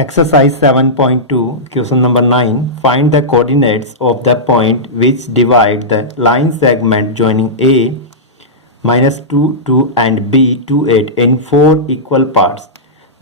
Exercise 7.2, question number 9. Find the coordinates of the point which divide the line segment joining A -2, 2 and B 2, 8 in 4 equal parts.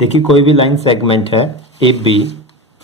देखिए कोई भी line segment है A B,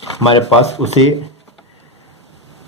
हमारे पास उसे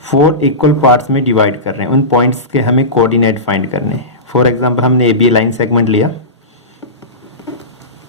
4 equal parts में divide कर रहे हैं। उन पॉइंट्स के हमें कोऑर्डिनेट फाइंड करने हैं। फॉर एग्जांपल हमने ए बी लाइन सेगमेंट लिया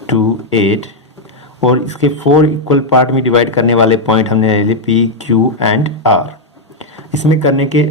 2, 8 और इसके 4 इक्वल पार्ट में डिवाइड करने वाले पॉइंट हमने ले लिए पी, क्यू एंड आर। इसमें करने के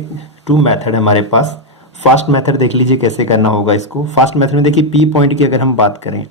2 मेथड हमारे पास। फर्स्ट मेथड देख लीजिए कैसे करना होगा इसको। फर्स्ट मेथड में देखिए पी पॉइंट की अगर हम बात करें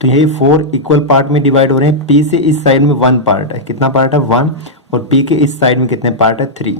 तो ये 4 इक्वल पार्ट में डिवाइड हो रहे हैं। पी से इस साइड में 1 पार्ट है, कितना पार्ट है 1, और पी के इस साइड में कितने पार्ट है 3।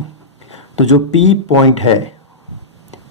तो जो पी पॉइंट है,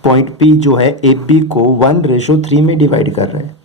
पॉइंट पी जो है ए बी को 1:3 में डिवाइड कर रहे हैं।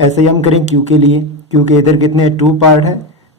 ऐसे ही हम करें क्यू के लिए, क्योंकि इधर कितने 2 पार्ट है,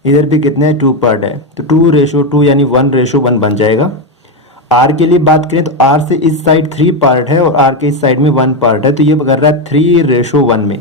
इधर भी कितने 2 पार्ट है, तो 2:2 यानी 1:1 बन जाएगा। आर के लिए बात करें तो आर से इस साइड 3 पार्ट है और आर के इस साइड में 1 पार्ट है, तो ये कर रहा है 3:1 में।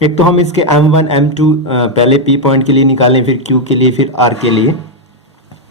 एक तो हम इसके M1 M2 पहले पी पॉइंट के लिए निकालें, फिर क्यू के लिए, फिर आर के लिए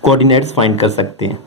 कोऑर्डिनेट्स फाइंड कर सकते हैं।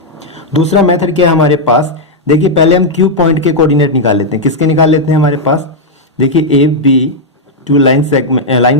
दूसरा मेथड क्या है हमारे पास, देखिए पहले हम क्यू पॉइंट के कोऑर्डिनेट निकाल लेते हैं। किसके निकाल लेते हैं हमारे पास, देखिए ए बी 2 लाइन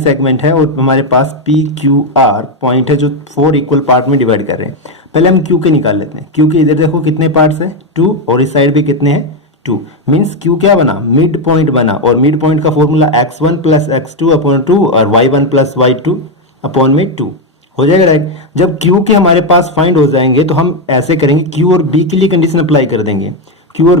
सेगमेंट है और हमारे पास पी क्यू आर पॉइंट है जो 4 इक्वल पार्ट में डिवाइड कर रहे हैं। पहले हम क्यू के निकाल लेते हैं। क्यू के इधर देखो कितने पार्ट्स है 2 और इस साइड भी कितने हैं 2। मीन्स क्यू क्या बना, मिड पॉइंट बना, और मिड पॉइंट का फॉर्मूला x1 + x2 / 2 और y1 + y2 / 2 हो जाएगा राइट। जब क्यू के हमारे पास फाइंड हो जाएंगे तो हम ऐसे करेंगे, क्यू और बी के लिए कंडीशन अप्लाई कर देंगे। क्यू और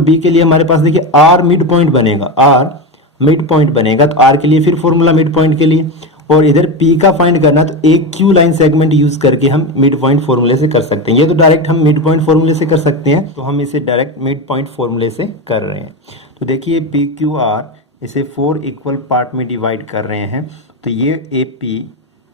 बी के लिए हमारे पास देखिए आर मिड पॉइंट बनेगा, आर मिड पॉइंट बनेगा, तो आर के लिए फिर फॉर्मूला मिड पॉइंट के लिए, और इधर पी का फाइंड करना तो एक क्यू लाइन सेगमेंट यूज करके हम मिड पॉइंट फॉर्मूले से कर सकते हैं। ये तो डायरेक्ट हम मिड पॉइंट फॉर्मूले से कर सकते हैं, तो हम इसे डायरेक्ट मिड पॉइंट फॉर्मूले से कर रहे हैं। तो देखिए पी क्यू आर इसे 4 इक्वल पार्ट में डिवाइड कर रहे हैं, तो ये A P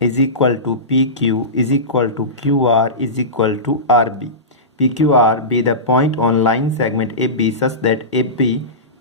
is equal to P Q is equal to Q R is equal to R B. P Q R B the point on line segment A B such that A P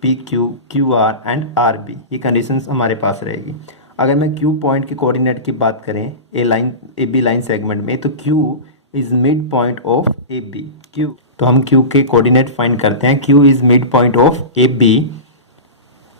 P Q Q R and R B, ये conditions हमारे पास रहेगी। अगर मैं Q point के coordinate की बात करें ए बी लाइन सेगमेंट में, तो Q is mid point of A B. Q, तो हम क्यू के कोऑर्डिनेट फाइंड करते हैं। Q is mid point of A B,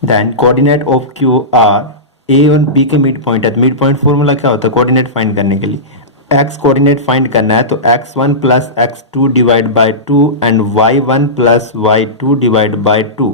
then coordinate of Q are, A और बी के मिड पॉइंट है, तो मिड पॉइंट फॉर्मूला क्या होता है कोऑर्डिनेट फाइंड करने के लिए, एक्स कोऑर्डिनेट फाइंड करना है तो x1 + x2 divide by 2 and y1 + y2 divide by 2,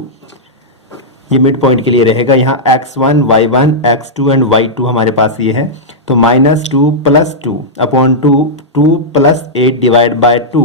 ये मिड पॉइंट के लिए रहेगा। यहाँ x1 y1 x2 and y2 हमारे पास ये है, तो -2 + 2 / 2, 2 + 8 डिवाइड बाय 2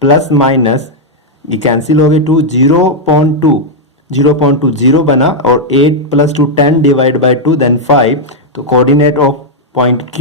प्लस माइनस ये कैंसिल हो गए 2, 0.2 0 बना, और 8 + 2 10 डिवाइड बाय 2 देन 5, तो coordinate of point Q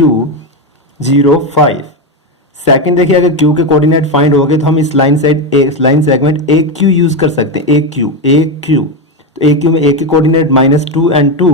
0, 5। Second देखिए अगर Q के कोऑर्डिनेट फाइंड हो गए तो हम इस लाइन सेगमेंट ए क्यू यूज कर सकते हैं। ए क्यू तो ए क्यू में ए के कोऑर्डिनेट -2 एंड 2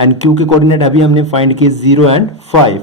एंड Q के कोऑर्डिनेट अभी हमने फाइंड किए 0 एंड 5।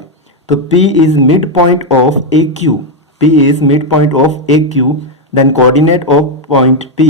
तो P is mid point of A Q, P is mid point of A Q, then coordinate of point P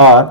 are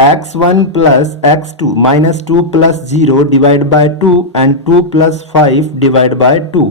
x1 + x2 -2 + 0 divide by 2 and 2 + 5 divide by 2,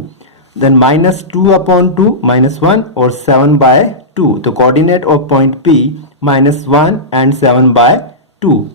then -2 / 2 -1 और 7/2, तो coordinate of point P -1 and 7/2।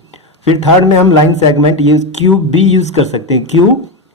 फिर third में हम line segment ये Q B use कर सकते हैं। Q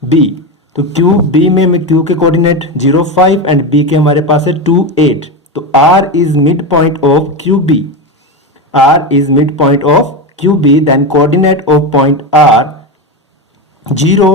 B, तो क्यू बी में क्यू के कोऑर्डिनेट 0, 5 एंड बी के हमारे पास है 2, 8, तो R is mid point of Q B, R is mid point of Q B, then coordinate of point R 0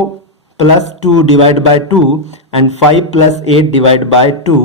+ 2 divide by 2 and 5 + 8 divide by 2,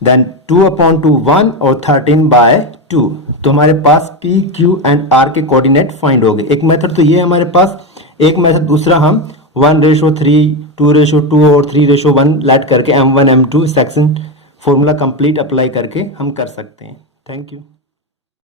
then 2/2 1 और 13/2, तो हमारे पास P, Q एंड R के coordinate find हो गए। एक method तो ये है हमारे पास, एक मेथड दूसरा हम 1:3, 2:2 और 3:1 लेट करके M1 M2 section formula complete apply करके हम कर सकते हैं। Thank you.